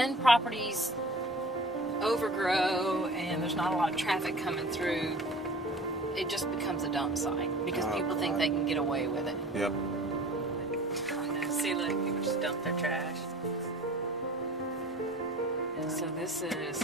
when properties overgrow and there's not a lot of traffic coming through, it just becomes a dump site because people think they can get away with it. Yep. I know. See, look, people just dump their trash. And so this is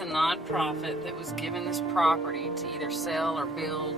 a nonprofit that was given this property to either sell or build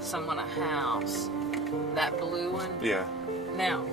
someone a house. That blue one. Yeah. Now,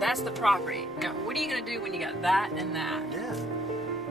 that's the property. Now, what are you going to do when you got that and that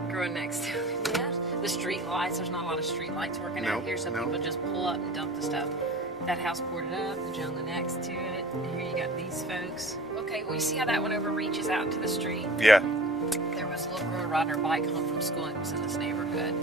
growing next to it? Yeah. The street lights, there's not a lot of street lights working out here, so people just pull up and dump the stuff. That house boarded up, the jungle next to it, and here you got these folks. Okay, well, you see how that one over reaches out to the street? Yeah. There was a little girl riding her bike home from school. It was in this neighborhood.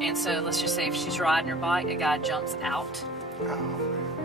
And so let's just say if she's riding her bike, a guy jumps out,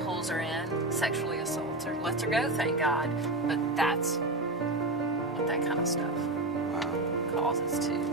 pulls her in, sexually assaults her, lets her go, thank God. But that's what that kind of stuff causes too.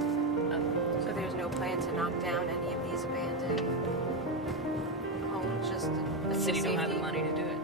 So there's no plan to knock down any of these abandoned homes, just the city don't have the money to do it.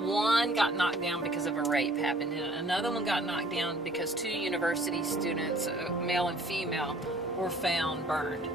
One got knocked down because of a rape happened, and another one got knocked down because 2 university students, male and female, were found burned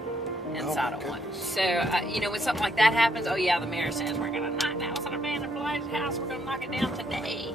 inside of one. So, when something like that happens, oh yeah, the mayor says we're going to knock down an abandoned blighted house, we're going to knock it down today.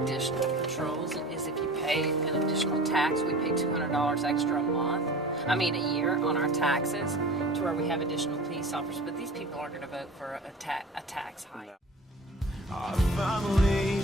Additional patrols is if you pay an additional tax. We pay $200 extra a year on our taxes, to where we have additional police officers. But these people aren't going to vote for a tax hike. Our family,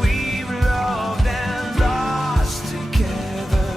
we've loved and lost together.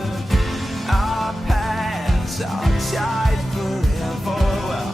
Our paths are tied forever. Well,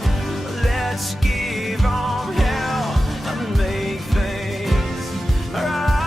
let's give on hell and make things right.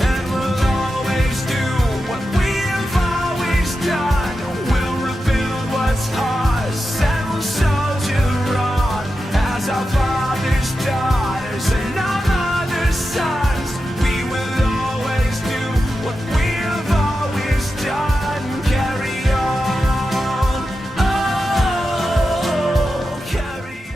And we'll always do what we've always done. We'll rebuild what's ours and we'll soldier on as our fathers' daughters and our mothers' sons. We will always do what we've always done. Carry on. Oh, carry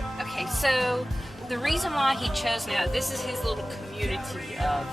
on. Okay, so the reason why he chose now, this is his little community of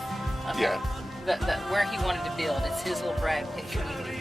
where he wanted to build. It's his little Brad Pitt community.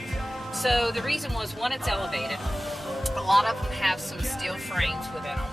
So the reason was, one, it's elevated. A lot of them have some steel frames within them.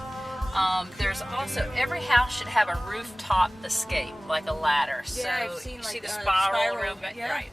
There's also, every house should have a rooftop escape, like a ladder. Yeah, so I've seen you like see the a spiral around back, yeah. right?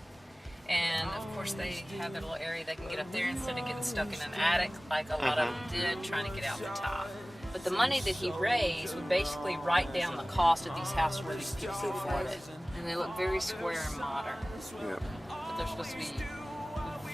And of course they have their little area they can get up there instead of getting stuck in an attic like a lot of them did, trying to get out the top. But the money that he raised would basically write down the cost of these houses where these people can afford it. And they look very square and modern. Yep. But they're supposed to be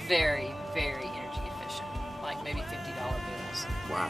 very, very energy efficient, like maybe $50 bills. Wow.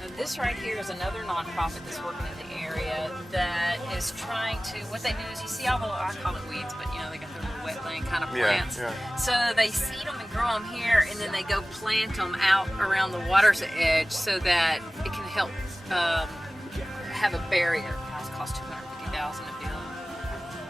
Now, this right here is another nonprofit that's working in the area that is trying to, what they do is, you see all the, I call it weeds, but they got their little wetland kind of plants. Yeah. So they seed them and grow them here, and then they go plant them out around the water's edge so that it can help have a barrier. The house costs $250,000 to build.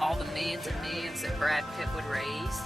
All the millions and millions that Brad Pitt would raise,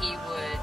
he would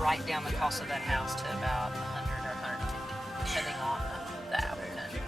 write down the cost of that house to about 100 or 150, depending on the applicant.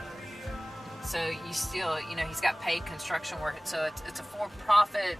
So you still, he's got paid construction work, so it's a for-profit,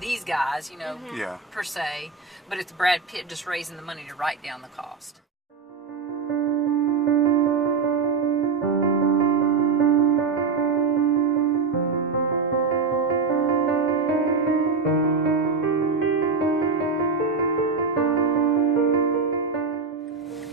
these guys, per se, but it's Brad Pitt just raising the money to write down the cost.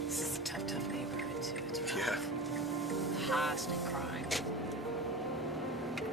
This is a tough neighborhood too. It's rough. The highest in crime.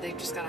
They've just got a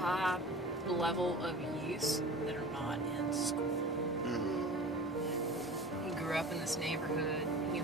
high level of youths that are not in school. He grew up in this neighborhood. He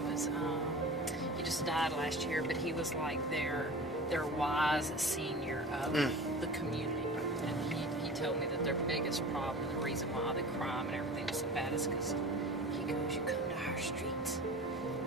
just died last year, but he was like their wise senior of the community. And he told me that their biggest problem, and the reason why the crime and everything is so bad, is because he goes, you come to our streets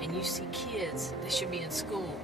and you see kids that should be in school,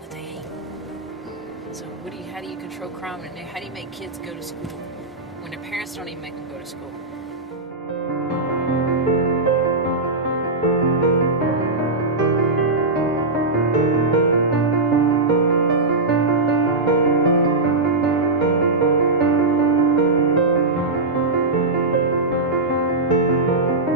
but they ain't. So how do you control crime, and how do you make kids go to school when their parents don't even make them go to school?